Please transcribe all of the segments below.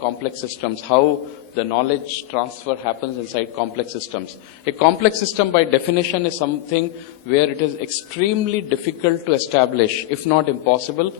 complex systems, how the knowledge transfer happens inside complex systems. A complex system by definition is something where it is extremely difficult to establish, if not impossible,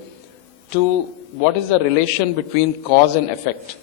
to what is the relation between cause and effect.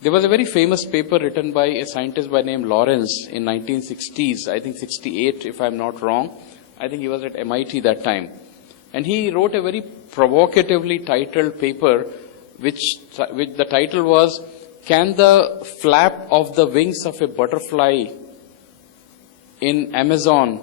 There was a very famous paper written by a scientist by name Lawrence in 1960s, I think 68 if I'm not wrong. I think he was at MIT that time. And he wrote a very provocatively titled paper which the title was, "Can the flap of the wings of a butterfly in Amazon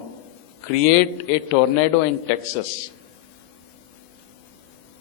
create a tornado in Texas?"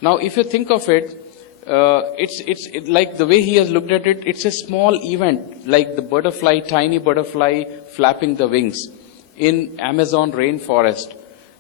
Now, if you think of it, it's like the way he has looked at it, it's a small event, like the butterfly, tiny butterfly flapping the wings in Amazon rainforest.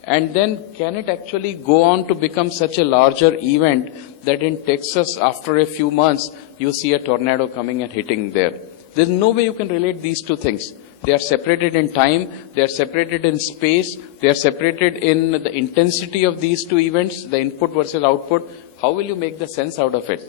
And then can it actually go on to become such a larger event that in Texas, after a few months, you see a tornado coming and hitting there? There's no way you can relate these two things. They are separated in time, they are separated in space, they are separated in the intensity of these two events, the input versus output. How will you make the sense out of it?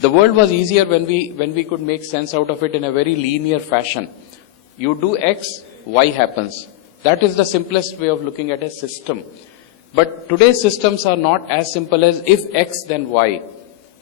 The world was easier when we could make sense out of it in a very linear fashion. You do X, Y happens. That is the simplest way of looking at a system. But today's systems are not as simple as if X then Y.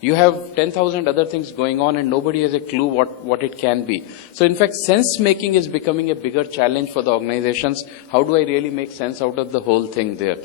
You have 10,000 other things going on and nobody has a clue what it can be. So in fact, sense making is becoming a bigger challenge for the organizations. How do I really make sense out of the whole thing there?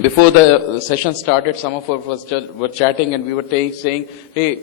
Before the session started, some of us were chatting and we were saying, hey,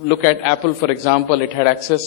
look at Apple, for example. It had access.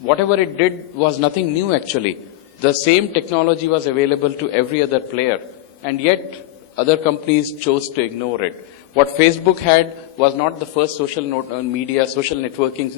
Whatever it did was nothing new actually. The same technology was available to every other player, and yet other companies chose to ignore it. What Facebook had was not the first social networking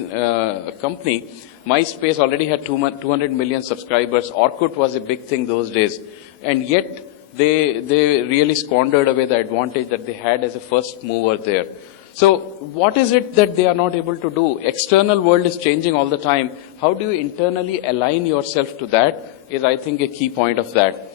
company. MySpace already had 200 million subscribers. Orkut was a big thing those days, and yet they really squandered away the advantage that they had as a first mover there. So what is it that they are not able to do? External world is changing all the time. How do you internally align yourself to that is, I think, a key point of that.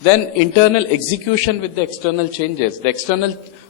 Then internal execution with the external changes. The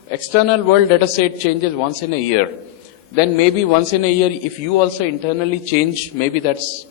external world, let us say it changes once in a year. Then maybe once in a year, if you also internally change, maybe that's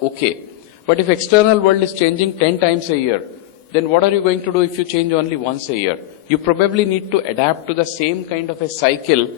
okay. But if external world is changing 10 times a year, then what are you going to do if you change only once a year? You probably need to adapt to the same kind of a cycle.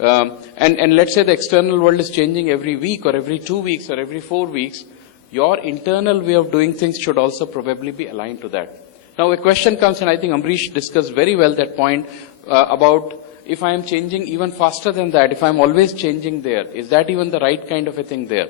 And let's say the external world is changing every week or every 2 weeks or every 4 weeks. Your internal way of doing things should also probably be aligned to that. Now a question comes, and I think Amrish discussed very well that point about if I am changing even faster than that, if I am always changing there, is that even the right kind of a thing there?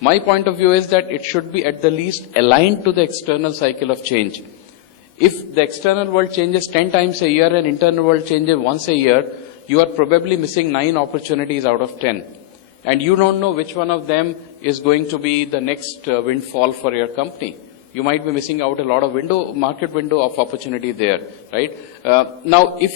My point of view is that it should be at the least aligned to the external cycle of change. If the external world changes 10 times a year and internal world changes once a year, you are probably missing 9 opportunities out of 10. And you don't know which one of them is going to be the next windfall for your company. You might be missing out a lot of market window of opportunity there, right? Now, if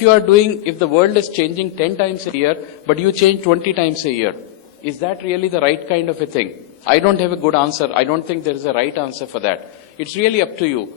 the world is changing 10 times a year, but you change 20 times a year, is that really the right kind of a thing? I don't have a good answer. I don't think there is a right answer for that. It's really up to you.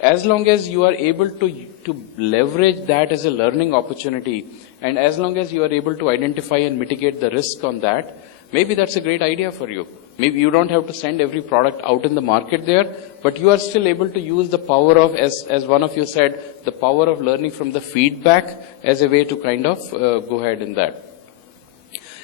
As long as you are able to leverage that as a learning opportunity, and as long as you are able to identify and mitigate the risk on that, maybe that's a great idea for you. Maybe you don't have to send every product out in the market there, but you are still able to use the power of, as one of you said, the power of learning from the feedback as a way to kind of go ahead in that.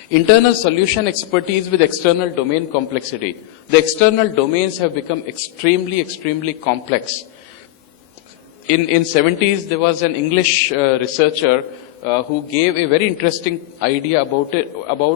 Internal solution expertise with external domain complexity. The external domains have become extremely, extremely complex. In 70s, there was an English researcher who gave a very interesting idea about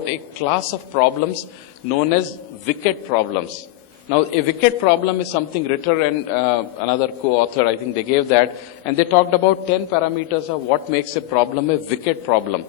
a class of problems known as wicket problems. Now, a wicket problem is something Ritter and another co-author, I think they gave that, and they talked about 10 parameters of what makes a problem a wicket problem.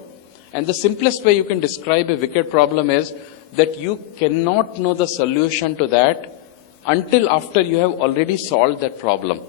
And the simplest way you can describe a wicket problem is that you cannot know the solution to that until after you have already solved that problem.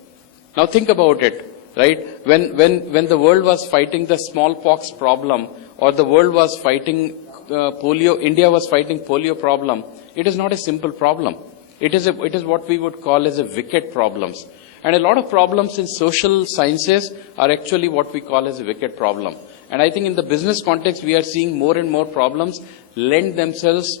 Now think about it, right? When the world was fighting the smallpox problem, or the world was fighting polio, India was fighting polio problem, it is not a simple problem. It is what we would call as a wicket problems. And a lot of problems in social sciences are actually what we call as a wicket problem. And I think in the business context, we are seeing more and more problems lend themselves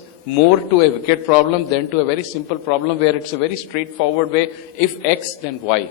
more to a wicked problem than to a very simple problem where it's a very straightforward way. If X, then Y.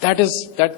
That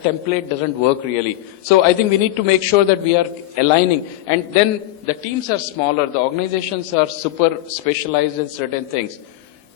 template doesn't work really. So I think we need to make sure that we are aligning. And then the teams are smaller. The organizations are super specialized in certain things.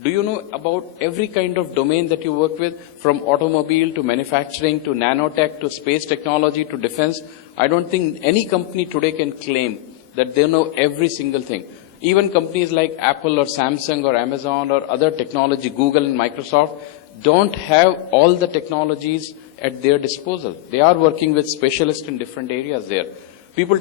Do you know about every kind of domain that you work with, from automobile to manufacturing to nanotech to space technology to defense? I don't think any company today can claim that they know every single thing. Even companies like Apple or Samsung or Amazon or other technology, Google and Microsoft, don't have all the technologies at their disposal. They are working with specialists in different areas there. People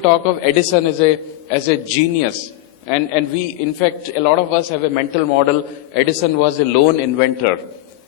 talk of Edison as a genius. And we, in fact, a lot of us have a mental model. Edison was a lone inventor.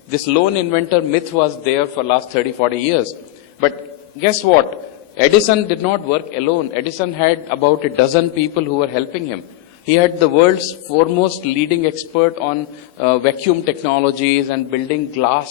This lone inventor myth was there for last 30, 40 years. But guess what? Edison did not work alone. Edison had about a dozen people who were helping him. He had the world's foremost leading expert on vacuum technologies and building glass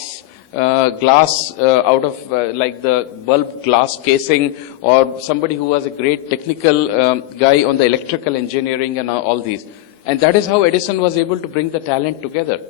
out of like the bulb glass casing, or somebody who was a great technical guy on the electrical engineering and all these. And that is how Edison was able to bring the talent together.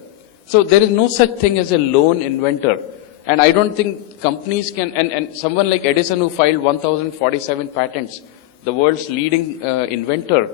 So there is no such thing as a lone inventor. And I don't think companies can, and someone like Edison who filed 1,047 patents, the world's leading inventor,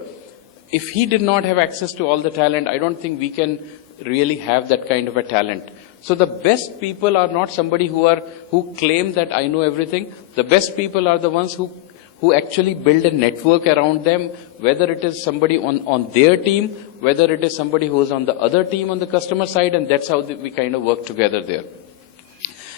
if he did not have access to all the talent, I don't think we can really have that kind of a talent. So the best people are not somebody who claim that I know everything. The best people are the ones who actually build a network around them, whether it is somebody on their team, whether it is somebody who is on the other team on the customer side, and that's how we kind of work together there.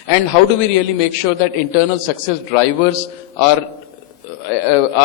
And how do we really make sure that internal success drivers are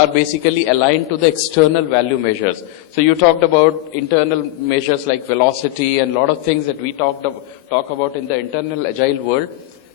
basically aligned to the external value measures? So you talked about internal measures like velocity and a lot of things that we talk about in the internal agile world.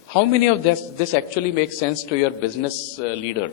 How many of this actually makes sense to your business leader?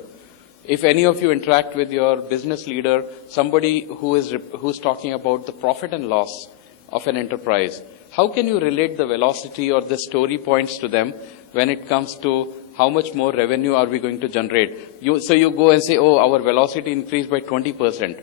If any of you interact with your business leader, somebody who's talking about the profit and loss of an enterprise, how can you relate the velocity or the story points to them when it comes to how much more revenue are we going to generate? So you go and say, oh, our velocity increased by 20%.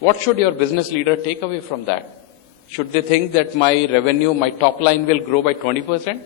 What should your business leader take away from that? Should they think that my revenue, my top line will grow by 20%?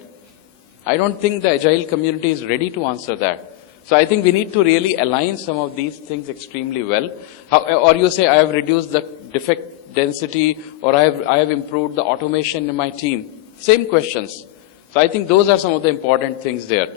I don't think the agile community is ready to answer that. So I think we need to really align some of these things extremely well. Or you say, I have reduced the defect density, or I have improved the automation in my team. Same questions. So I think those are some of the important things there.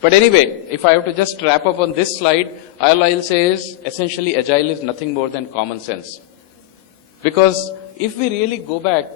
But anyway, if I have to just wrap up on this slide, all I'll say is essentially agile is nothing more than common sense. Because if we really go back,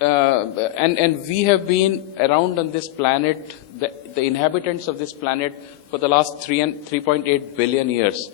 and we have been around on this planet, the inhabitants of this planet for the last 3.8 billion years.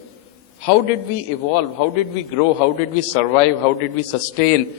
How did we evolve? How did we grow? How did we survive? How did we sustain?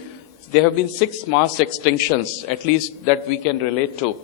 There have been 6 mass extinctions, at least that we can relate to.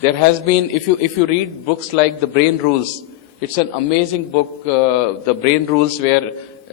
There has been, if you read books like The Brain Rules, it's an amazing book, The Brain Rules, where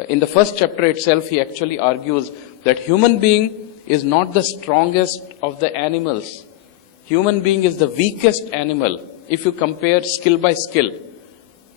in the first chapter itself, he actually argues that human being is not the strongest of the animals. Human being is the weakest animal. If you compare skill by skill,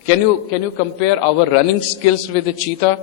can you compare our running skills with a cheetah?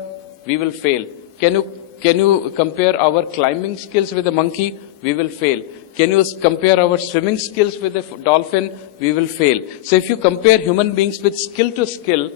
We will fail. Can you compare our climbing skills with a monkey? We will fail. Can you compare our swimming skills with a dolphin? We will fail. So if you compare human beings with skill to skill,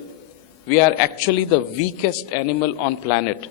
we are actually the weakest animal on planet.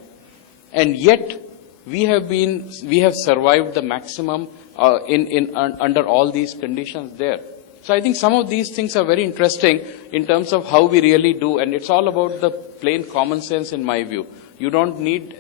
And yet, we have survived the maximum under all these conditions there. So I think some of these things are very interesting in terms of how we really do, and it's all about the plain common sense in my view. You don't need,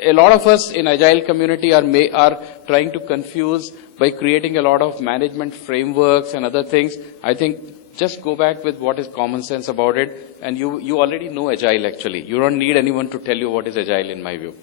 a lot of us in Agile community are trying to confuse by creating a lot of management frameworks and other things. I think just go back with what is common sense about it, and you already know Agile actually. You don't need anyone to tell you what is Agile in my view.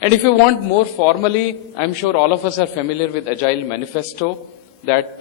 And if you want more formally, I'm sure all of us are familiar with Agile manifesto that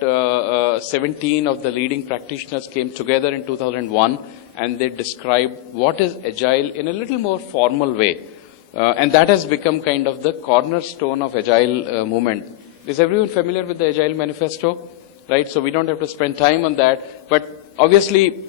17 of the leading practitioners came together in 2001, and they described what is Agile in a little more formal way. And that has become kind of the cornerstone of Agile movement. Is everyone familiar with the Agile manifesto? Right, so we don't have to spend time on that. But obviously,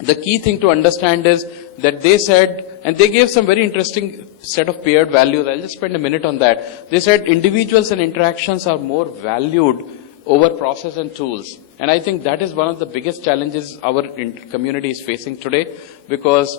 the key thing to understand is that they said, and they gave some very interesting set of paired values. I'll just spend a minute on that. They said individuals and interactions are more valued over process and tools. And I think that is one of the biggest challenges our community is facing today, because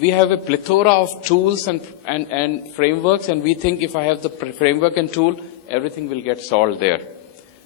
we have a plethora of tools and frameworks, and we think if I have the framework and tool, everything will get solved there.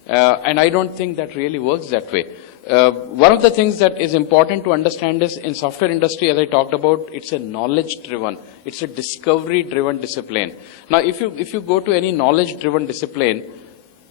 And I don't think that really works that way. One of the things that is important to understand is in software industry, as I talked about, it's a knowledge-driven, it's a discovery-driven discipline. Now, if you go to any knowledge-driven discipline,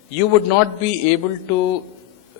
you would not be able to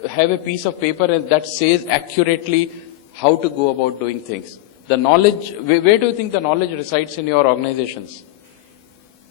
have a piece of paper that says accurately how to go about doing things. The knowledge, where do you think the knowledge resides in your organizations?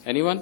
Anyone?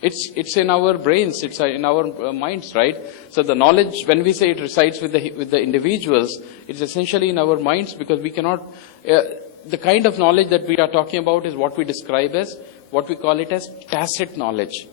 It's in our brains, it's in our minds, right? So the knowledge, when we say it resides with the individuals, it's essentially in our minds, because we cannot, the kind of knowledge that we are talking about is what we describe as, what we call it as tacit knowledge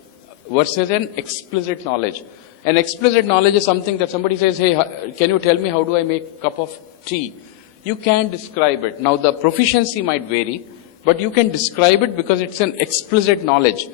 versus an explicit knowledge. An explicit knowledge is something that somebody says, hey, can you tell me how do I make a cup of tea? You can describe it. Now the proficiency might vary, but you can describe it because it's an explicit knowledge.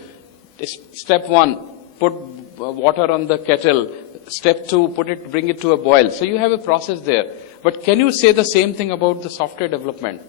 Step 1, put water on the kettle. Step 2, bring it to a boil. So you have a process there. But can you say the same thing about the software development?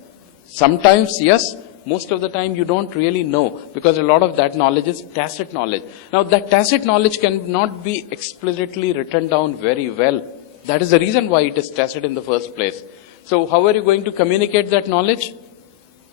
Sometimes yes, most of the time you don't really know, because a lot of that knowledge is tacit knowledge. Now that tacit knowledge cannot be explicitly written down very well. That is the reason why it is tacit in the first place. So how are you going to communicate that knowledge?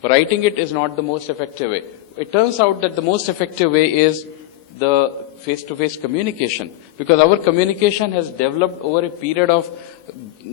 Writing it is not the most effective way. It turns out that the most effective way is the face-to-face communication, because our communication has developed over a period of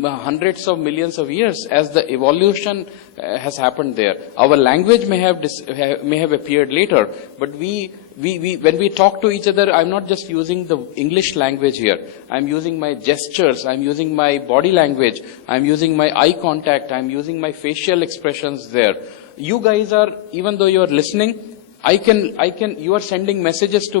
hundreds of millions of years as the evolution has happened there. Our language may have appeared later, but when we talk to each other, I'm not just using the English language here. I'm using my gestures, I'm using my body language, I'm using my eye contact, I'm using my facial expressions there. You guys are, even though you're listening, you are sending messages to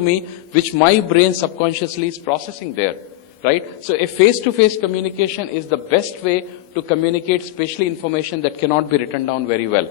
me which my brain subconsciously is processing there, right? So a face-to-face communication is the best way to communicate spatially information that cannot be written down very well.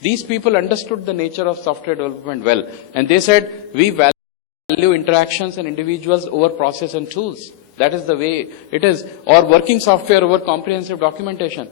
These people understood the nature of software development well, and they said, we value interactions and individuals over process and tools. That is the way it is. Or working software over comprehensive documentation.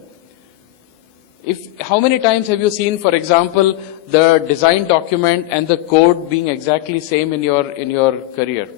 How many times have you seen, for example, the design document and the code being exactly same in your career?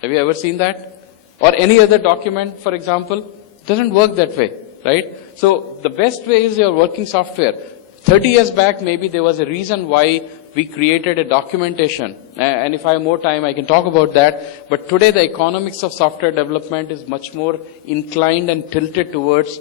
Have you ever seen that? Or any other document, for example? It doesn't work that way, right? So the best way is your working software. 30 years back, maybe there was a reason why we created a documentation. And if I have more time, I can talk about that. But today, the economics of software development is much more inclined and tilted towards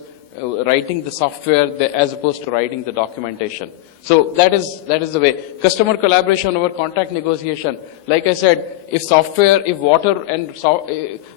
writing the software as opposed to writing the documentation. So that is the way. Customer collaboration over contract negotiation. Like I said, if water and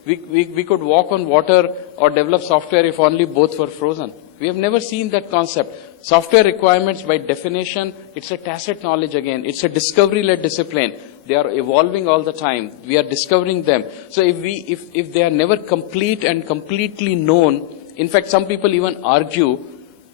we could walk on water or develop software if only both were frozen. We have never seen that concept. Software requirements, by definition, it's a tacit knowledge again. It's a discovery-led discipline. They are evolving all the time. We are discovering them. So if they are never complete and completely known, in fact, some people even argue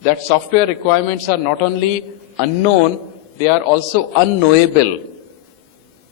that software requirements are not only unknown, they are also unknowable.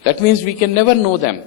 That means we can never know them,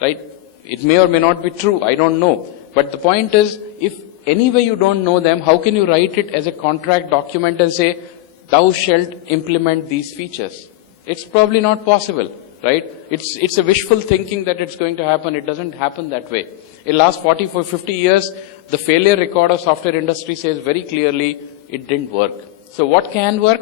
right? It may or may not be true, I don't know. But the point is, if anyway you don't know them, how can you write it as a contract document and say, thou shalt implement these features? It's probably not possible, right? It's a wishful thinking that it's going to happen. It doesn't happen that way. In the last 50 years, the failure record of software industry says very clearly it didn't work. So what can work?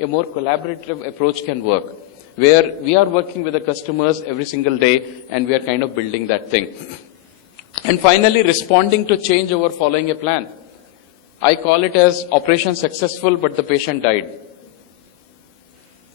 A more collaborative approach can work, where we are working with the customers every single day and we are kind of building that thing. And finally, responding to change over following a plan. I call it as operation successful, but the patient died.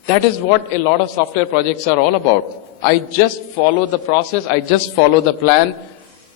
That is what a lot of software projects are all about. I just follow the process, I just follow the plan,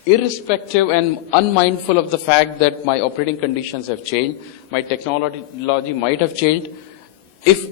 irrespective and unmindful of the fact that my operating conditions have changed, my technology might have changed. If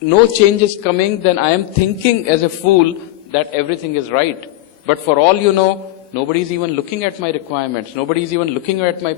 no change is coming, then I am thinking as a fool that everything is right. But for all you know, Nobody's even looking at my requirements. Nobody's even looking at my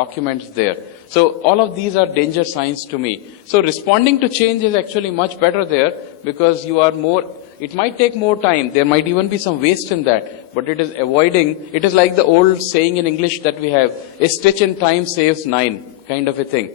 documents there. So all of these are danger signs to me. So responding to change is actually much better there, because you are more, it might take more time. There might even be some waste in that, but it is avoiding, it is like the old saying in English that we have, a stitch in time saves 9, kind of a thing.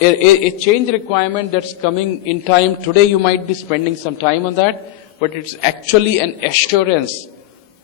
A change requirement that's coming in time, today you might be spending some time on that, but it's actually an assurance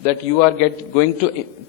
that you are going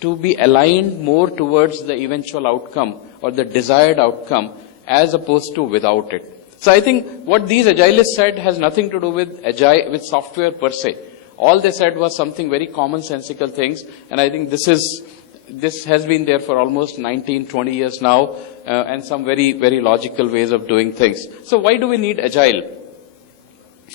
to be aligned more towards the eventual outcome or the desired outcome, as opposed to without it. So I think what these Agilists said has nothing to do with Agile, with software per se. All they said was something very commonsensical things, and I think this has been there for almost 19, 20 years now, and some very, very logical ways of doing things. So why do we need Agile?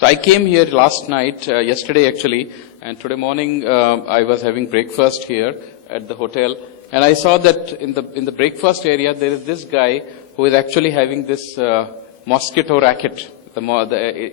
So I came here last night, yesterday actually, and today morning I was having breakfast here at the hotel, and I saw that in the breakfast area there is this guy who is actually having this mosquito racket, the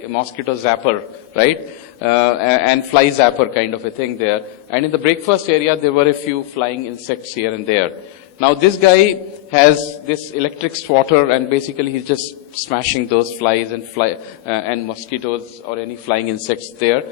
mosquito zapper, right? And fly zapper kind of a thing there. And in the breakfast area, there were a few flying insects here and there. Now this guy has this electric swatter, and basically he's just smashing those flies and mosquitoes or any flying insects there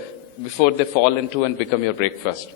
before they fall into and become your breakfast.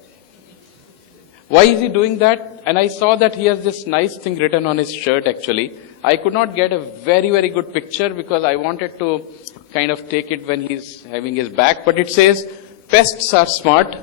Why is he doing that? And I saw that he has this nice thing written on his shirt actually. I could not get a very, very good picture because I wanted to kind of take it when he's having his back, but it says, pests are smart,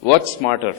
what's smarter?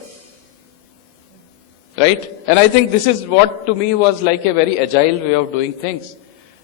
Right? And I think this is what to me was like a very agile way of doing things.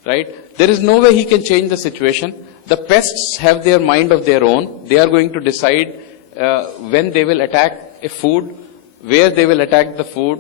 Right? There is no way he can change the situation. The pests have their mind of their own. They are going to decide when they will attack a food, where they will attack the food,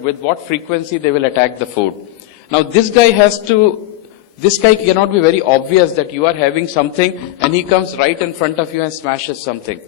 with what frequency they will attack the food. Now this guy cannot be very obvious that you are having something and he comes right in front of you and smashes something.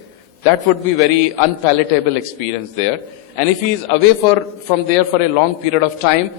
That would be very unpalatable experience there. And if he is away from there for a long period of time,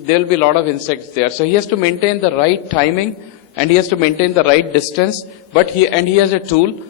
there will be a lot of insects there. So he has to maintain the right timing and he has to maintain the right distance, and he has a tool.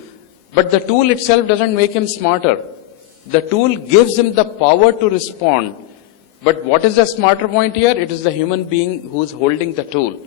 But the tool itself doesn't make him smarter. The tool gives him the power to respond. But what is the smarter point here? It is the human being who is holding the tool,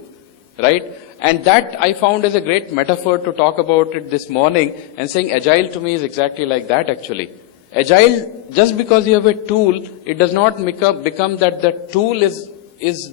right? And that I found is a great metaphor to talk about it this morning, and saying Agile to me is exactly like that actually. Agile, just because you have a tool, it does not become that the tool is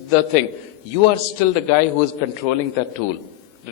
the thing. You are still the guy who is controlling that tool.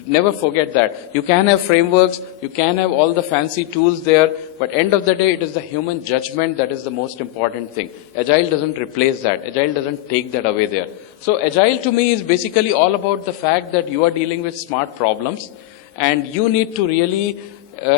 Never forget that. You can have frameworks, you can have all the fancy tools there, but end of the day, it is the human judgment that is the most important thing. Agile doesn't replace that. Agile doesn't take that away there. So Agile to me is basically all about the fact that you are dealing with smart problems, and you need to really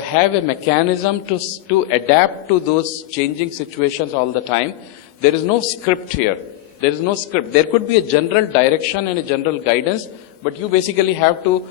have a mechanism to adapt to those changing situations all the time. There is no script here. There is no script. There could be a general direction and a general guidance, but you basically have to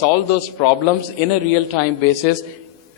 solve those problems in a real-time basis,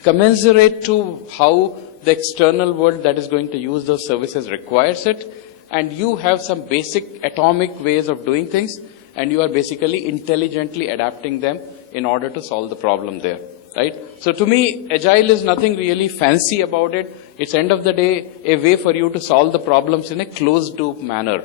commensurate to how the external world that is going to use those services requires it, and you have some basic atomic ways of doing things, and you are basically intelligently adapting them in order to solve the problem there. Right? So to me, Agile is nothing really fancy about it. It's end of the day a way for you to solve the problems in a closed loop manner.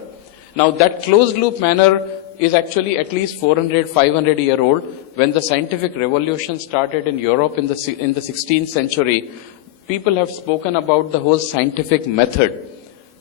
Now that closed loop manner is actually at least 400, 500 year old. When the scientific revolution started in Europe in the 16th century, people have spoken about the whole scientific method.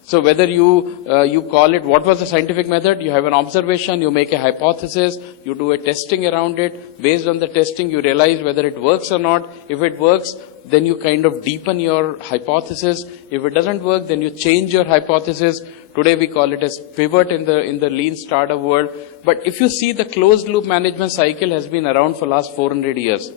So whether you call it, what was the scientific method? You have an observation, you make a hypothesis, you do a testing around it. Based on the testing, you realize whether it works or not. If it works, then you kind of deepen your hypothesis. If it doesn't work, then you change your hypothesis. Today we call it as pivot in the lean startup world. But if you see, the closed loop management cycle has been around for last 400 years.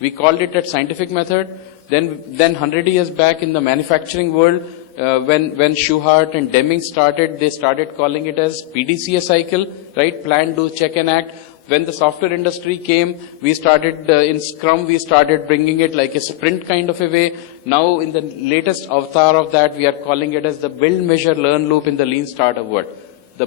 We called it a scientific method. Then 100 years back in the manufacturing world, when Schuhart and Deming started, they started calling it as PDCA cycle, right? Plan, do, check and act. When the software industry came, we started in Scrum, we started bringing it like a sprint kind of a way. Now in the latest avatar of that, we are calling it as the build, measure, learn loop in the lean startup world. The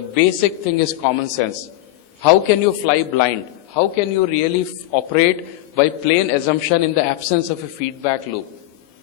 basic thing is common sense. How can you fly blind? How can you really operate by plain assumption in the absence of a feedback loop?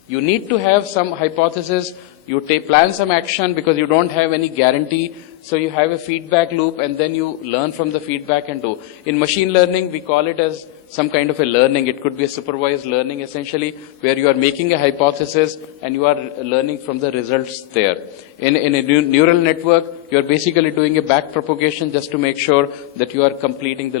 You need to have some hypothesis You plan some action because you don't have any guarantee. So you have a feedback loop and then you learn from the feedback and do. In machine learning, we call it as some kind of a learning. It could be a supervised learning essentially, where you are making a hypothesis and you are learning from the results there. In a neural network, you are basically doing a back propagation just to make sure that you are completing the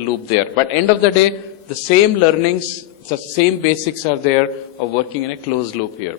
loop there. But end of the day, the same learnings, the same basics are there of working in a closed loop here.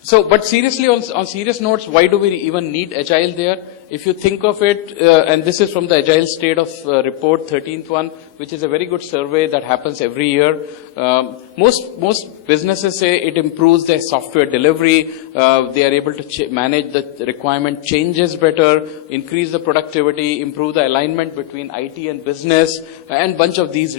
So, but seriously, on serious notes, why do we even need Agile there? If you think of it, and this is from the Agile State of Report, 13th one, which is a very good survey that happens every year. Most businesses say it improves their software delivery. They are able to manage the requirement changes better, increase the productivity, improve the alignment between IT and business, and bunch of these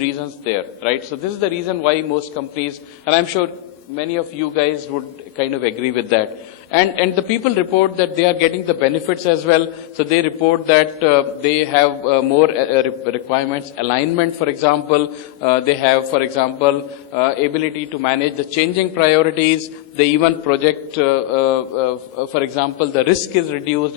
reasons there, right? So this is the reason why most companies, and I'm sure many of you guys would kind of agree with that. And the people report that they are getting the benefits as well. So they report that they have more requirements, alignment, for example. They have, for example, ability to manage the changing priorities. They even project, for example, the risk is reduced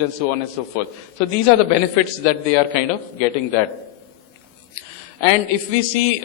and so on and so forth. So these are the benefits that they are kind of getting that. And if we see,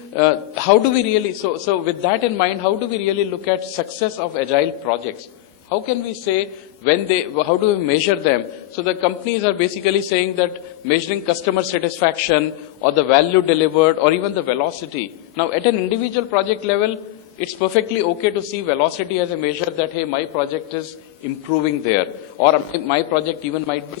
how do we really, so with that in mind, how do we really look at success of Agile projects? How can we say how do we measure them? So the companies are basically saying that measuring customer satisfaction or the value delivered or even the velocity. Now at an individual project level, it's perfectly okay to see velocity as a measure that, hey, my project is improving there, or my project even might be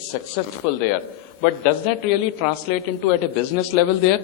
successful there. But does that really translate into at a business level there?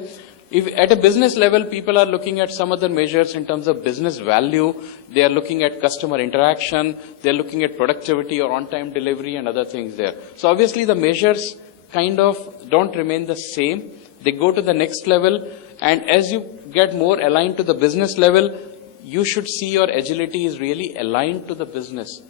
If at a business level, people are looking at some other measures in terms of business value, they are looking at customer interaction, they are looking at productivity or on-time delivery and other things there. So obviously the measures kind of don't remain the same. They go to the next level, and as you get more aligned to the business level, you should see your agility is really aligned to the business.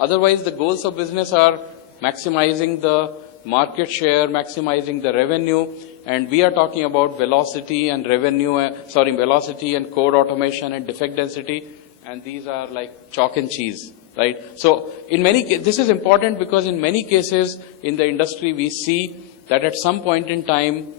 Otherwise, the goals of business are maximizing the market share, maximizing the revenue, and we are talking about velocity and velocity and code automation and defect density, and these are like chalk and cheese, right? So in many cases, this is important because in many cases in the industry we see that at some point in time,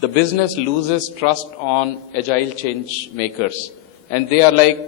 the business loses trust on agile change makers. And they are like,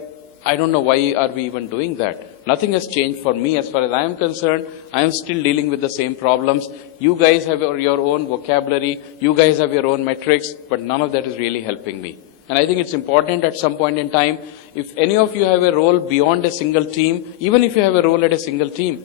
I don't know why are we even doing that. Nothing has changed for me as far as I am concerned. I am still dealing with the same problems. You guys have your own vocabulary. You guys have your own metrics, but none of that is really helping me. And I think it's important at some point in time, if any of you have a role beyond a single team, even if you have a role at a single team,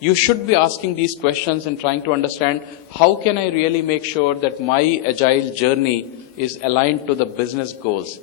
you should be asking these questions and trying to understand how can I really make sure that my agile journey is aligned to the business goals.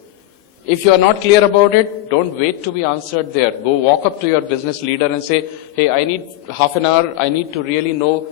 If you are not clear about it, don't wait to be answered there. Go walk up to your business leader and say, hey, I need half an hour. I need to really know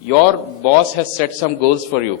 your boss has set some goals for you.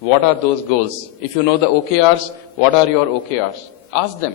What are those goals? If you know the OKRs, what are your OKRs? Ask them.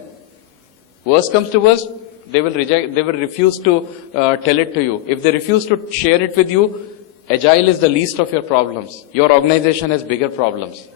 Worst comes to worst, they will refuse to tell it to you. If they refuse to share it with you, Agile is the least of your problems. Your organization has bigger problems.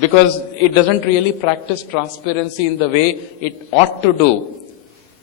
Because it doesn't really practice transparency in the way it ought to do.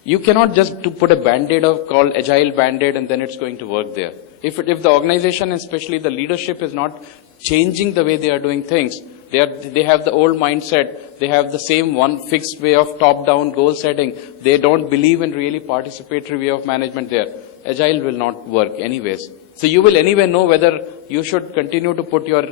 You cannot just put a band-aid called Agile Band-aid and then it's going to work there. If the organization, especially the leadership, is not changing the way they are doing things, they have the old mindset, they have the same one fixed way of top-down goal setting, they don't believe in really participatory way of management there, Agile will not work anyways. So you will anyway know whether you should continue to put your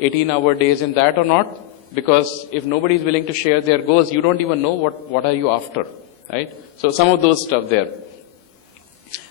18-hour days in that or not, because if nobody is willing to share their goals, you don't even know what are you after, right? So some of those stuff there.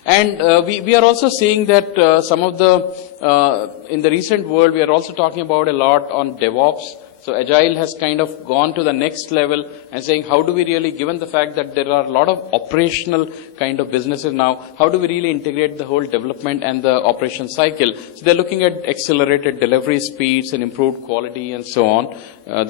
And we are also seeing that some of the, in the recent world, we are also talking about a lot on DevOps. So Agile has kind of gone to the next level and saying, how do we really, given the fact that there are a lot of operational kind of businesses now, how do we really integrate the whole development and the operation cycle? So they're looking at accelerated delivery speeds and improved quality and so on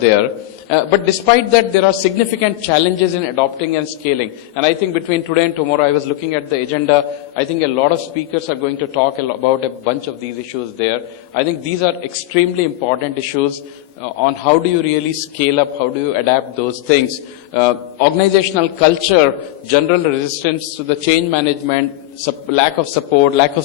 there. But despite that, there are significant challenges in adopting and scaling. And I think between today and tomorrow, I was looking at the agenda. I think a lot of speakers are going to talk about a bunch of these issues there. I think these are extremely important issues. on how do you really scale up, how do you adapt those things. Organizational culture, general resistance to the change management, lack of support, lack of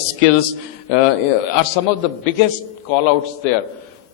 skills are some of the biggest call-outs there.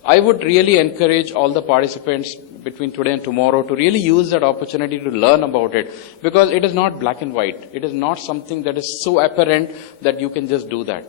I would really encourage all the participants between today and tomorrow to really use that opportunity to learn about it, because it is not black and white. It is not something that is so apparent that you can just do that.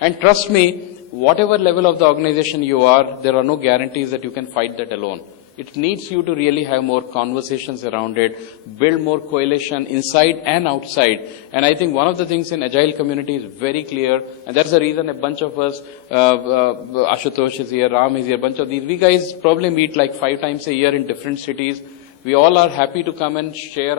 And trust me, whatever level of the organization you are, there are no guarantees that you can fight that alone. It needs you to really have more conversations around it, build more coalition inside and outside. And I think one of the things in Agile community is very clear, and that's the reason a bunch of us, Ashutosh is here, Ram is here, a bunch of these, we guys probably meet like 5 times a year in different cities. We all are happy to come and share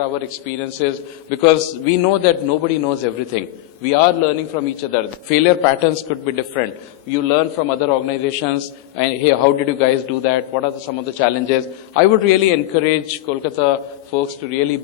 our experiences, because we know that nobody knows everything. We are learning from each other. Failure patterns could be different. You learn from other organizations, and hey, how did you guys do that? What are some of the challenges? I would really encourage Kolkata folks to really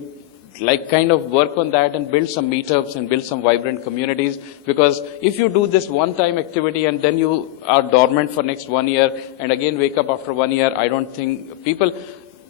kind of work on that and build some meetups and build some vibrant communities, because if you do this one-time activity and then you are dormant for next 1 year and again wake up after 1 year, I don't think people...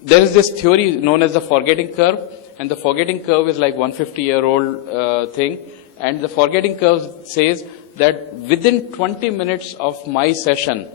There is this theory known as the forgetting curve, and the forgetting curve is like 150-year-old thing. And the forgetting curve says that within 20 minutes of my session,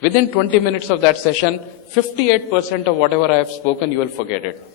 within 20 minutes of that session, 58% of whatever I have spoken, you will forget it.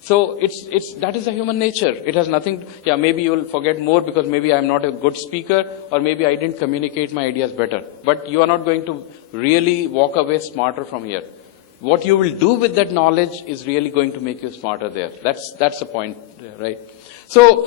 So that is the human nature. It has nothing, maybe you will forget more because maybe I am not a good speaker, or maybe I didn't communicate my ideas better. But you are not going to really walk away smarter from here. What you will do with that knowledge is really going to make you smarter there. That's the point, right? So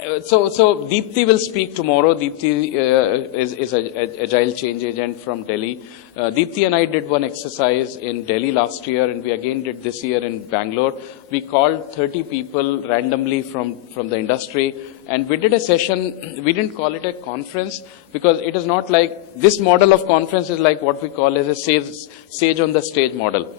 Deepti will speak tomorrow. Deepti is an Agile change agent from Delhi. Deepti and I did one exercise in Delhi last year, and we again did this year in Bangalore. We called 30 people randomly from the industry, and we did a session. We didn't call it a conference, because it is not like, this model of conference is like what we call as a sage on the stage model,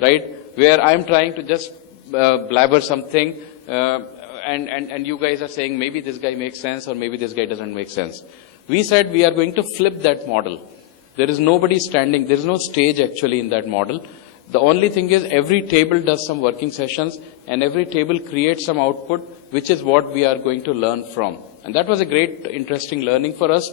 right? Where I'm trying to just blabber something, and you guys are saying maybe this guy makes sense or maybe this guy doesn't make sense. We said we are going to flip that model. There is nobody standing. There is no stage actually in that model. The only thing is every table does some working sessions, and every table creates some output, which is what we are going to learn from. And that was a great, interesting learning for us.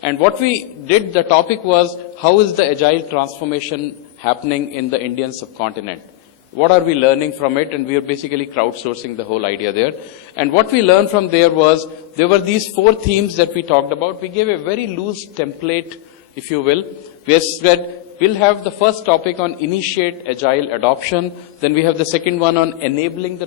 And what we did, the topic was, how is the Agile transformation happening in the Indian subcontinent? What are we learning from it? And we are basically crowdsourcing the whole idea there. And what we learned from there was, there were these 4 themes that we talked about. We gave a very loose template, if you will. We said, we'll have the first topic on initiate Agile adoption. Then we have the second one on enabling the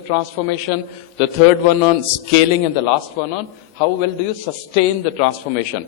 transformation. The third one on scaling, and the last one on how well do you sustain the transformation.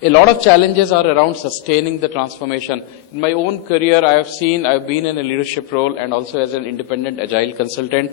A lot of challenges are around sustaining the transformation. In my own career, I've been in a leadership role and also as an independent Agile consultant.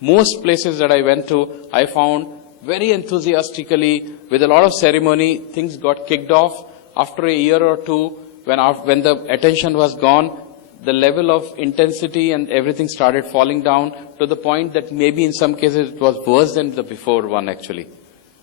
Most places that I went to, I found very enthusiastically, with a lot of ceremony, things got kicked off. After a year or two, when the attention was gone, the level of intensity and everything started falling down to the point that maybe in some cases it was worse than the before one actually.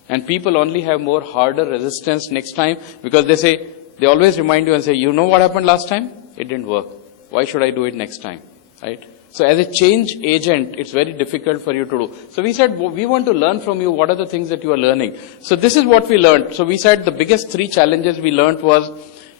And people only have more harder resistance next time, because they always remind you and say, you know what happened last time? It didn't work. Why should I do it next time? Right? So as a change agent, it's very difficult for you to do. So we said, we want to learn from you. What are the things that you are learning? So this is what we learned. So we said the biggest 3 challenges we learned was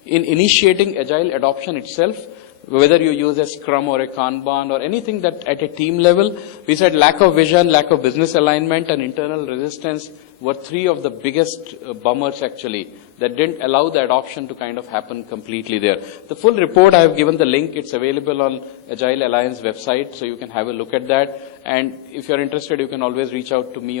in initiating Agile adoption itself, whether you use a Scrum or a Kanban or anything that at a team level. We said lack of vision, lack of business alignment, and internal resistance were 3 of the biggest bummers actually that didn't allow the adoption to kind of happen completely there. The full report, I have given the link. It's available on Agile Alliance website, so you can have a look at that. And if you're interested, you can always reach out to me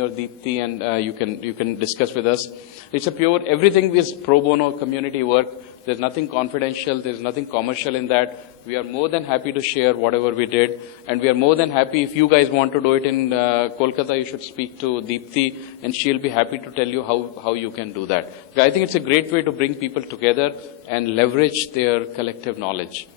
or Deepti, and you can discuss with us. It's everything is pro bono community work. There's nothing confidential. There's nothing commercial in that. We are more than happy to share whatever we did. And we are more than happy, if you guys want to do it in Kolkata, you should speak to Deepti, and she'll be happy to tell you how you can do that. But I think it's a great way to bring people together and leverage their collective knowledge.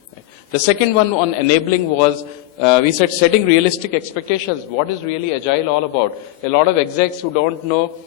The second one on enabling was, we said setting realistic expectations. What is really Agile all about? A lot of execs who don't know.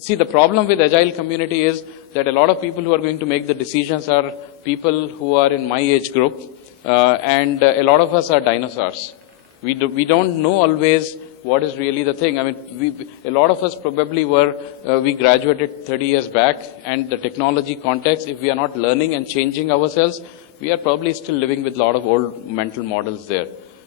See, the problem with Agile community is that a lot of people who are going to make the decisions are people who are in my age group, and a lot of us are dinosaurs. We don't know always what is really the thing. I mean, a lot of us probably we graduated 30 years back, and the technology context, if we are not learning and changing ourselves, we are probably still living with a lot of old mental models there.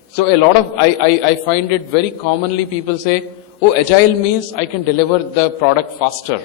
So I find it very commonly people say, oh, Agile means I can deliver the product faster.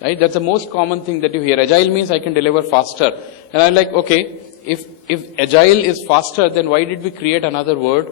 Right? That's the most common thing that you hear. Agile means I can deliver faster. And I'm like, okay, if Agile is faster, then why did we create another word?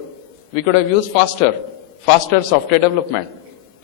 We could have used faster software development.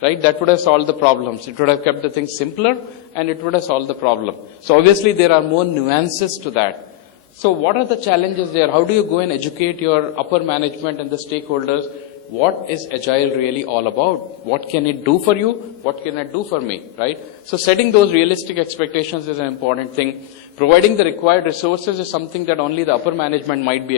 Right? That would have solved the problems. It would have kept the thing simpler, and it would have solved the problem. So obviously there are more nuances to that. So what are the challenges there? How do you go and educate your upper management and the stakeholders? What is Agile really all about? What can it do for you? What can it do for me? Right? So setting those realistic expectations is an important thing. Providing the required resources is something that only the upper management might be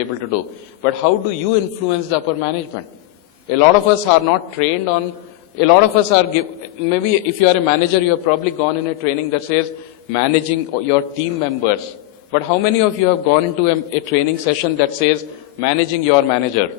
able to do. But how do you influence the upper management? A lot of us are not trained on, a lot of us are, maybe if you are a manager, you have probably gone in a training that says managing your team members. But how many of you have gone into a training session that says managing your manager?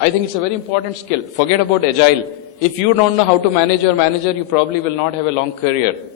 I think it's a very important skill. Forget about Agile. If you don't know how to manage your manager, you probably will not have a long career.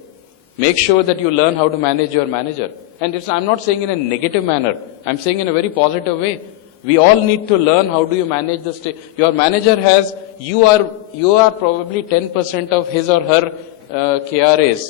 Make sure that you learn how to manage your manager. And I'm not saying in a negative manner. I'm saying in a very positive way. We all need to learn how do you manage the state. Your manager has, you are probably 10% of his or her KRAs.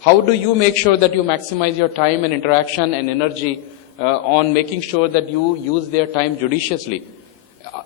How do you make sure that you maximize your time and interaction and energy on making sure that you use their time judiciously?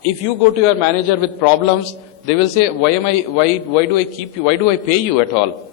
If you go to your manager with problems, they will say, why do I keep you? Why do I pay you at all?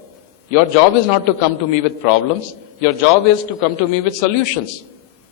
Your job is not to come to me with problems. Your job is to come to me with solutions.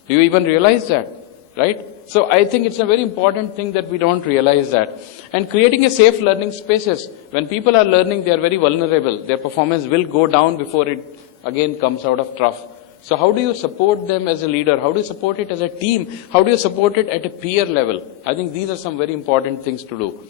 Do you even realize that? Right? So I think it's a very important thing that we don't realize that. And creating a safe learning spaces. When people are learning, they are very vulnerable. Their performance will go down before it again comes out of trough. So how do you support them as a leader? How do you support it as a team? How do you support it at a peer level? I think these are some very important things to do.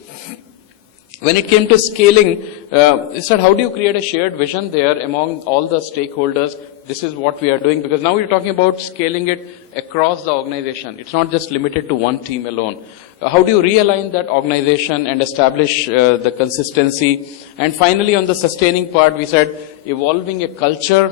When it came to scaling, it said, how do you create a shared vision there among all the stakeholders? This is what we are doing, because now we're talking about scaling it across the organization. It's not just limited to one team alone. How do you realign that organization and establish the consistency? And finally, on the sustaining part, we said evolving a culture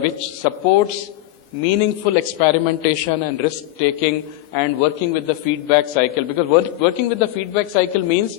which supports meaningful experimentation and risk-taking and working with the feedback cycle. Because working with the feedback cycle means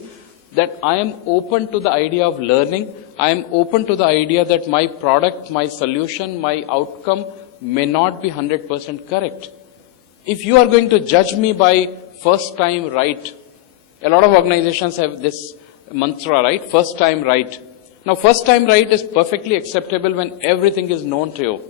that I am open to the idea of learning. I am open to the idea that my product, my solution, my outcome may not be 100% correct. If you are going to judge me by first time right, a lot of organizations have this mantra, right? First time right. Now, first time right is perfectly acceptable when everything is known to you.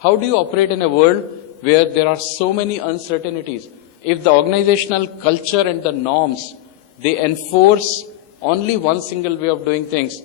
How do you operate in a world where there are so many uncertainties? If the organizational culture and the norms, they enforce only one single way of doing things,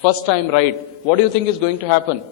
first time right, what do you think is going to happen?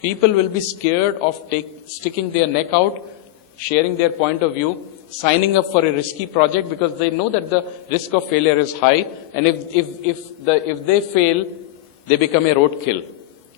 People will be scared of sticking their neck out, sharing their point of view, signing up for a risky project because they know that the risk of failure is high, and if they fail, they become a roadkill.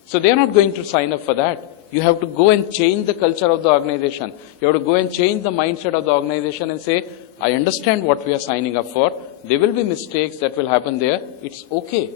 So they are not going to sign up for that. You have to go and change the culture of the organization. You have to go and change the mindset of the organization and say, I understand what we are signing up for. There will be mistakes that will happen there. It's okay.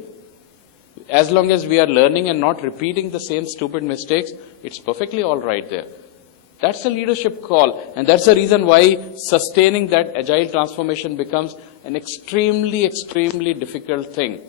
As long as we are learning and not repeating the same stupid mistakes, it's perfectly all right there. That's a leadership call. And that's the reason why sustaining that agile transformation becomes an extremely, extremely difficult thing.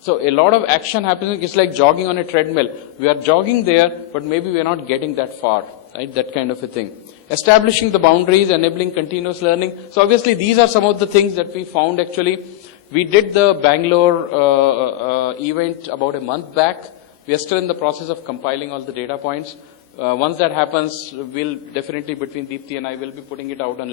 So a lot of action happening. It's like jogging on a treadmill. We are jogging there, but maybe we are not getting that far. Right? That kind of a thing. Establishing the boundaries, enabling continuous learning. So obviously these are some of the things that we found actually. We did the Bangalore event about a month back. We are still in the process of compiling all the data points. Once that happens, we'll definitely, between Deepthi and I, will be putting it out on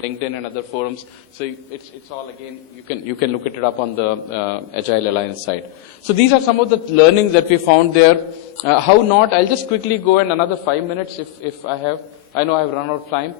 LinkedIn and other forums. So it's all, again, you can look it up on the Agile Alliance side. So these are some of the learnings that we found there. How not? I'll just quickly go in another 5 minutes if I have. I know I've run out of time,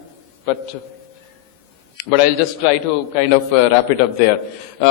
but I'll just try to kind of wrap it up there.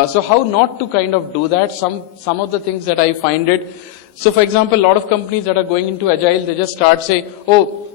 So how not to kind of do that? Some of the things that I find it. So for example, a lot of companies that are going into Agile, they just start saying, oh,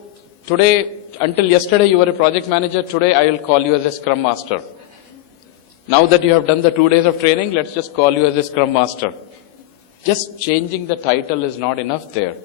today, until yesterday you were a project manager, today I will call you as a Scrum Master. Now that you have done the 2 days of training, let's just call you as a Scrum Master. Just changing the title is not enough there.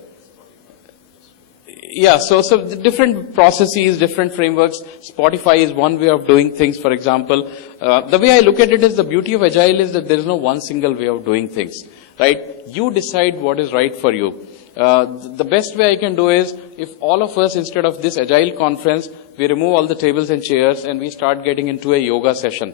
Yeah, so different processes, different frameworks. Spotify is one way of doing things, for example. The way I look at it is the beauty of Agile is that there is no one single way of doing things, right? You decide what is right for you. The best way I can do is, if all of us, instead of this Agile conference, we remove all the tables and chairs and we start getting into a yoga session.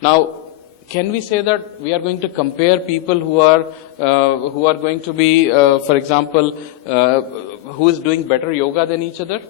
Now, can we say that we are going to compare people who are going to be, for example, who is doing better yoga than each other?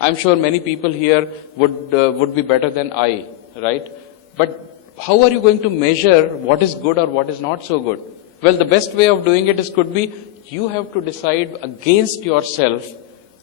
I'm sure many people here would be better than I, right? But how are you going to measure what is good or what is not so good? Well, the best way of doing it could be you have to decide against yourself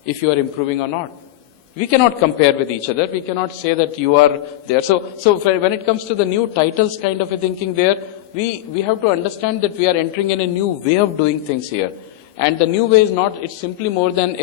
if you are improving or not. We cannot compare with each other. We cannot say that you are there. So when it comes to the new titles kind of a thinking there, we have to understand that we are entering in a new way of doing things here. And the new way is not, it's simply more than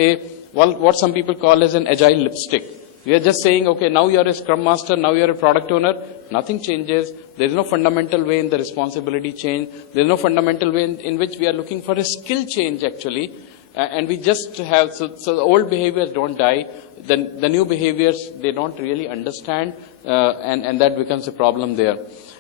what some people call as an agile lipstick. We are just saying, okay, now you are a Scrum Master, now you are a product owner. Nothing changes. There is no fundamental way in the responsibility change. There is no fundamental way in which we are looking for a skill change actually. And we just have, so the old behaviors don't die. The new behaviors, they don't really understand, and that becomes a problem there.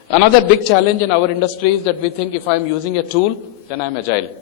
Another big challenge in our industry is that we think if I'm using a tool, then I'm agile.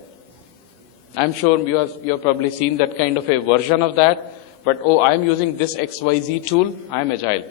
I'm sure you have probably seen that kind of a version of that, but oh, I'm using this XYZ tool, I'm agile.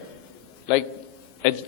Like,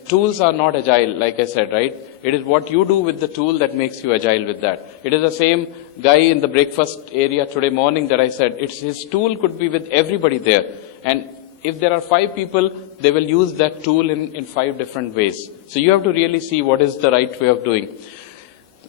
tools are not agile, like I said, right? It is what you do with the tool that makes you agile with that. It is the same guy in the breakfast area today morning that I said, his tool could be with everybody there. And if there are 5 people, they will use that tool in 5 different ways. So you have to really see what is the right way of doing.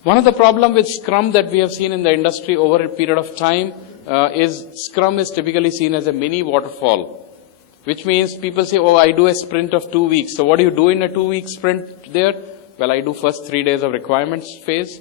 One of the problems with Scrum that we have seen in the industry over a period of time is Scrum is typically seen as a mini waterfall, which means people say, oh, I do a sprint of 2 weeks. So what do you do in a 2-week sprint there? Well, I do first 3 days of requirements phase.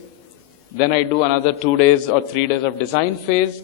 Then I do another 2 days or 3 days of design phase.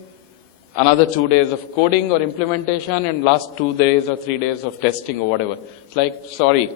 Another 2 days of coding or implementation, and last 2 days or 3 days of testing or whatever. It's like, sorry,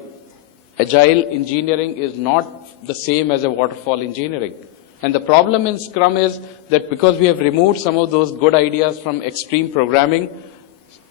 agile engineering is not the same as a waterfall engineering. And the problem in Scrum is that because we have removed some of those good ideas from extreme programming,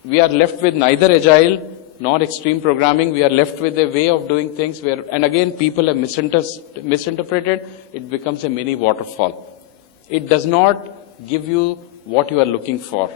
we are left with neither agile nor extreme programming. We are left with a way of doing things where, and again, people have misinterpreted, it becomes a mini waterfall. It does not give you what you are looking for.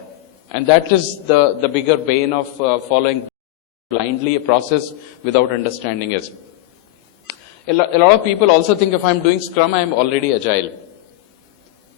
And that is the bigger bane of following blindly a process without understanding it. A lot of people also think if I'm doing Scrum, I'm already agile.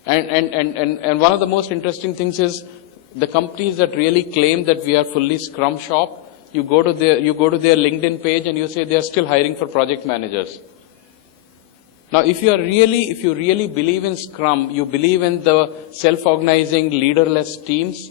And one of the most interesting things is the companies that really claim that we are fully Scrum shop, you go to their LinkedIn page and you say they are still hiring for project managers. Now, if you really believe in Scrum, you believe in the self-organizing, leaderless teams,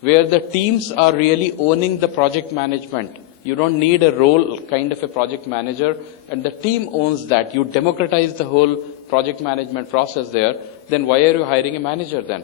where the teams are really owning the project management. You don't need a role kind of a project manager, and the team owns that. You democratize the whole project management process there. Then why are you hiring a manager then?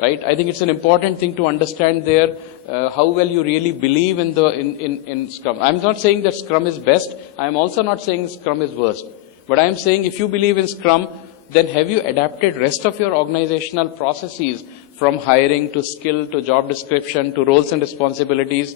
Right? I think it's an important thing to understand there how well you really believe in Scrum. I'm not saying that Scrum is best. I'm also not saying Scrum is worst. But I'm saying if you believe in Scrum, then have you adapted rest of your organizational processes from hiring to skill to job description to roles and responsibilities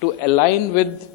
to align with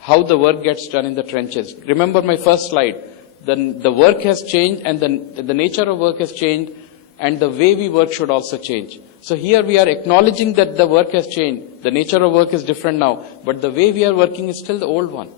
how the work gets done in the trenches? Remember my first slide. The work has changed and the nature of work has changed, and the way we work should also change. So here we are acknowledging that the work has changed. The nature of work is different now, but the way we are working is still the old one.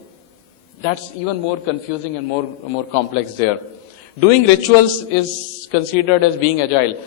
That's even more confusing and more complex there. Doing rituals is considered as being agile.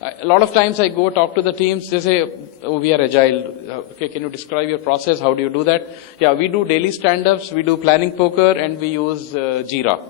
A lot of times I go talk to the teams, they say, oh, we are agile. Okay, can you describe your process? How do you do that? Yeah, we do daily stand-ups, we do planning poker, and we use Jira.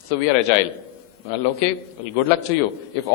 So we are agile. Well, okay, well, good luck to you. If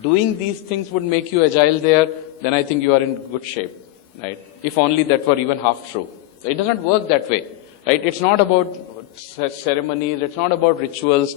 doing these things would make you agile there, then I think you are in good shape, right? If only that were even half true. So it doesn't work that way. Right? It's not about ceremonies. It's not about rituals.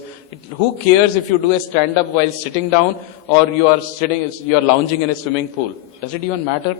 Who cares if you do a stand-up while sitting down or you are lounging in a swimming pool? Does it even matter?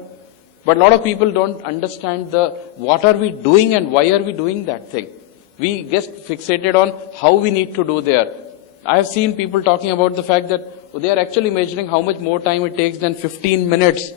But a lot of people don't understand what are we doing and why are we doing that thing. We get fixated on how we need to do there. I have seen people talking about the fact that they are actually measuring how much more time it takes than 15 minutes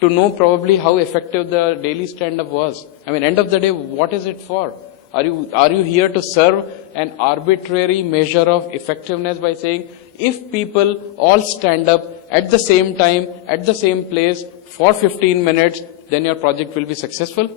to know probably how effective the daily stand-up was. I mean, end of the day, what is it for? Are you here to serve an arbitrary measure of effectiveness by saying, if people all stand up at the same time, at the same place for 15 minutes, then your project will be successful?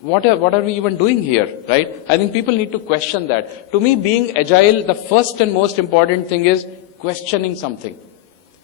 What are we even doing here, right? I think people need to question that. To me, being agile, the first and most important thing is questioning something.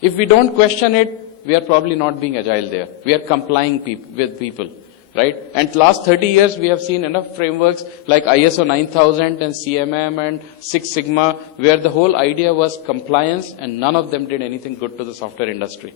If we don't question it, we are probably not being agile there. We are complying with people, right? And last 30 years, we have seen enough frameworks like ISO 9000 and CMM and Six Sigma, where the whole idea was compliance, and none of them did anything good to the software industry,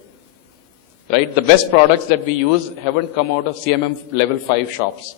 right? The best products that we use haven't come out of CMM level 5 shops.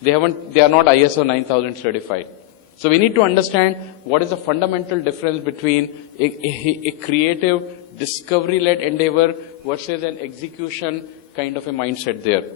They are not ISO 9000 certified. So we need to understand what is the fundamental difference between a creative, discovery-led endeavor versus an execution kind of a mindset there.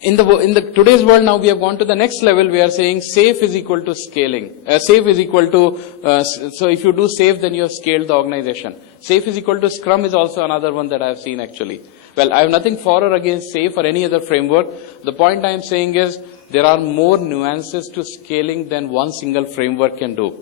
In the today's world now, we have gone to the next level. We are saying safe is equal to scaling. Safe is equal to, so if you do safe, then you have scaled the organization. Safe is equal to Scrum is also another one that I have seen actually. Well, I have nothing for or against safe or any other framework. The point I am saying is there are more nuances to scaling than one single framework can do.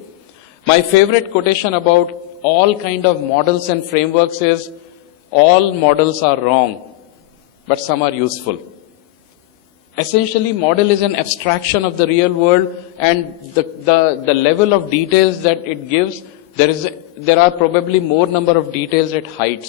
My favorite quotation about all kind of models and frameworks is, all models are wrong, but some are useful. Essentially, model is an abstraction of the real world, and the level of details that it gives, there are probably more number of details it hides.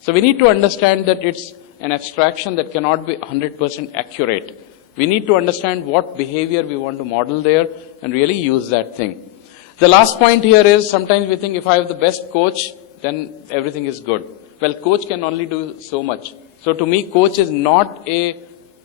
So we need to understand that it's an abstraction that cannot be 100% accurate. We need to understand what behavior we want to model there and really use that thing. The last point here is, sometimes we think if I have the best coach, then everything is good. Well, coach can only do so much. So to me, coach is not a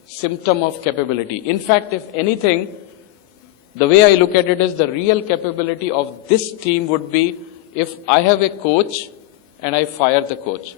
symptom of capability. In fact, if anything, the way I look at it is the real capability of this team would be if I have a coach and I fire the coach.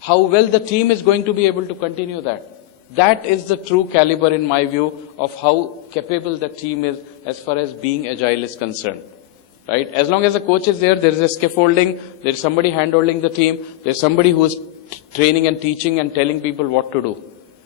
How well the team is going to be able to continue that. That is the true caliber, in my view, of how capable the team is as far as being agile is concerned. Right? As long as the coach is there, there is a scaffolding, there is somebody hand-holding the team, there is somebody who is training and teaching and telling people what to do.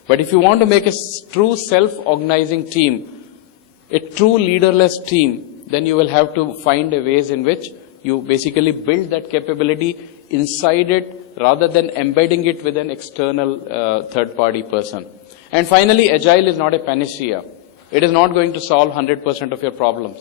But if you want to make a true self-organizing team, a true leaderless team, then you will have to find a ways in which you basically build that capability inside it rather than embedding it with an external third-party person. And finally, Agile is not a panacea. It is not going to solve 100% of your problems.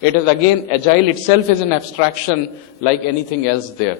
It is again, Agile itself is an abstraction like anything else there.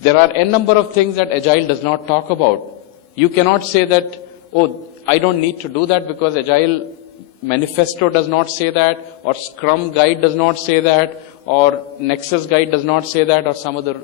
There are n number of things that Agile does not talk about. You cannot say that, oh, I don't need to do that because Agile manifesto does not say that, or Scrum guide does not say that, or Nexus guide does not say that, or some other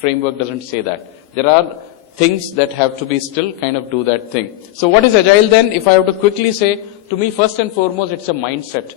framework doesn't say that. There are things that have to be still kind of do that thing. So what is Agile then? If I have to quickly say, to me, first and foremost, it's a mindset.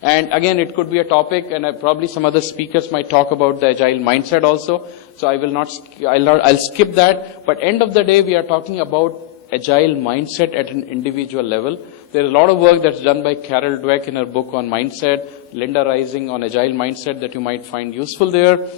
And again, it could be a topic, and probably some other speakers might talk about the Agile mindset also. So I will not, I'll skip that. But end of the day, we are talking about Agile mindset at an individual level. There is a lot of work that's done by Carol Dweck in her book on mindset, Linda Rising on Agile mindset that you might find useful there.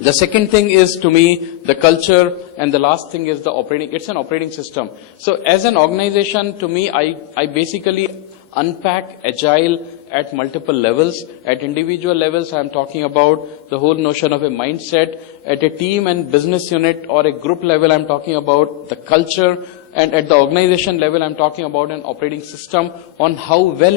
The second thing is, to me, the culture, and the last thing is the operating. It's an operating system. So as an organization, to me, I basically unpack Agile at multiple levels. At individual levels, I'm talking about the whole notion of a mindset. At a team and business unit or a group level, I'm talking about the culture. And at the organization level, I'm talking about an operating system on how well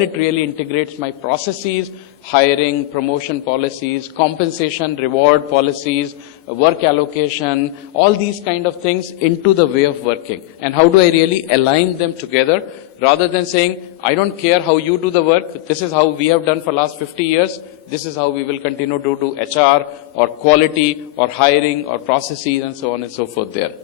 it really integrates my processes, hiring, promotion policies, compensation, reward policies, work allocation, all these kind of things into the way of working. And how do I really align them together rather than saying, I don't care how you do the work. This is how we have done for last 50 years. This is how we will continue to do HR or quality or hiring or processes and so on and so forth there,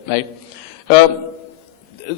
right?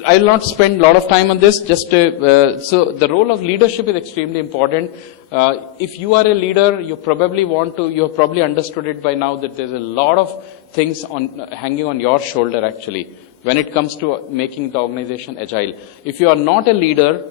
I will not spend a lot of time on this. So the role of leadership is extremely important. If you are a leader, you have probably understood it by now that there's a lot of things hanging on your shoulder actually, when it comes to making the organization agile. If you are not a leader,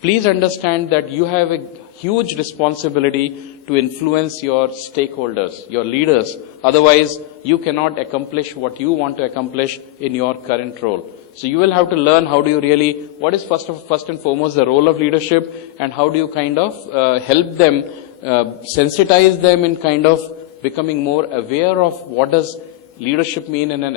please understand that you have a huge responsibility to influence your stakeholders, your leaders. Otherwise, you cannot accomplish what you want to accomplish in your current role. So you will have to learn how do you really, what is first and foremost the role of leadership, and how do you kind of help them, sensitize them in kind of becoming more aware of what does leadership mean in an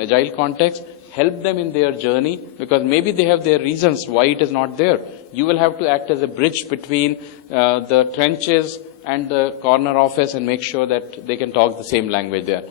agile context, help them in their journey, because maybe they have their reasons why it is not there. You will have to act as a bridge between the trenches and the corner office and make sure that they can talk the same language there.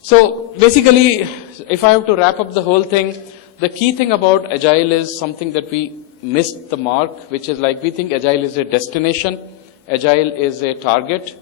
So basically, if I have to wrap up the whole thing, the key thing about Agile is something that we missed the mark, which is like we think Agile is a destination, Agile is a target.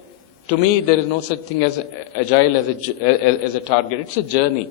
To me, there is no such thing as Agile as a target. It's a journey.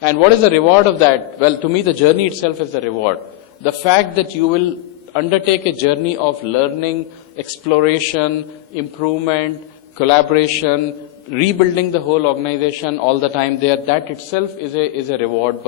And what is the reward of that? Well, to me, the journey itself is the reward. The fact that you will undertake a journey of learning, exploration, improvement, collaboration, rebuilding the whole organization all the time there, that itself is a reward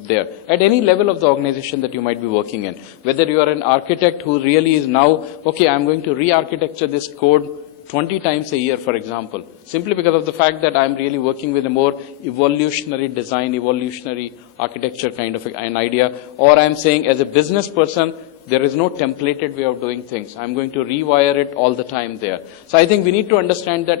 there. At any level of the organization that you might be working in. Whether you are an architect who really is now, okay, I'm going to re-architecture this code 20 times a year, for example, simply because of the fact that I'm really working with a more evolutionary design, evolutionary architecture kind of an idea, or I'm saying as a business person, there is no templated way of doing things. I'm going to rewire it all the time there. So I think we need to understand that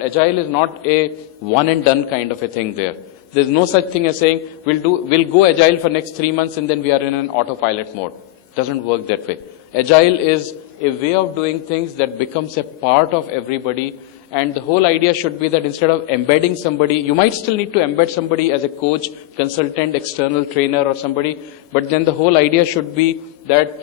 Agile is not a one and done kind of a thing there. There's no such thing as saying, we'll go Agile for next 3 months and then we are in an autopilot mode. It doesn't work that way. Agile is a way of doing things that becomes a part of everybody. And the whole idea should be that instead of embedding somebody, you might still need to embed somebody as a coach, consultant, external trainer or somebody, but then the whole idea should be that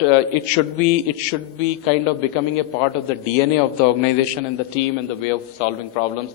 it should be kind of becoming a part of the DNA of the organization and the team and the way of solving problems.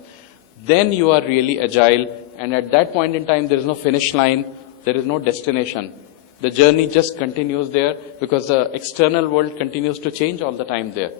Then you are really agile, and at that point in time, there is no finish line, there is no destination. The journey just continues there because the external world continues to change all the time there.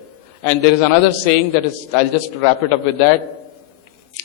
And there is another saying that is, I'll just wrap it up with that.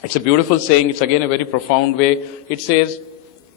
It's a beautiful saying. It's again a very profound way. It says,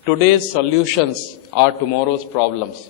today's solutions are tomorrow's problems.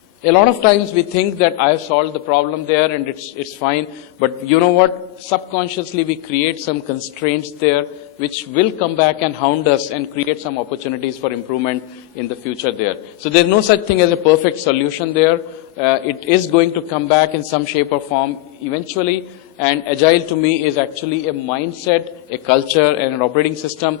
A lot of times we think that I've solved the problem there and it's fine. But you know what? Subconsciously we create some constraints there which will come back and hound us and create some opportunities for improvement in the future there. So there's no such thing as a perfect solution there. It is going to come back in some shape or form eventually. And Agile to me is actually a mindset, a culture, and an operating system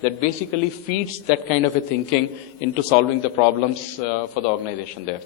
that basically feeds that kind of a thinking into solving the problems for the organization there.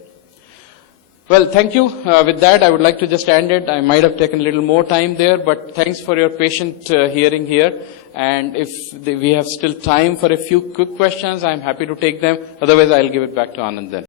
Well, thank you. With that, I would like to just end it. I might have taken a little more time there, but thanks for your patient hearing here. And if we have still time for a few quick questions, I'm happy to take them. Otherwise, I'll give it back to Anand then.